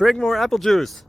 Drink more apple juice.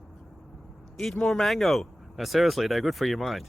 Eat more mango. Now, seriously, they're good for your mind.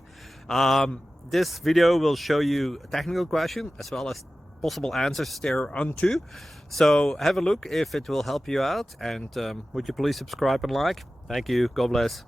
This video will show you a technical question as well as possible answers thereunto. So have a look if it will help you out, and would you please subscribe and like? Thank you. God bless.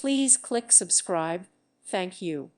Please click subscribe. Thank you.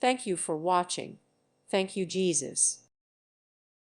Thank you for watching. Thank you, Jesus.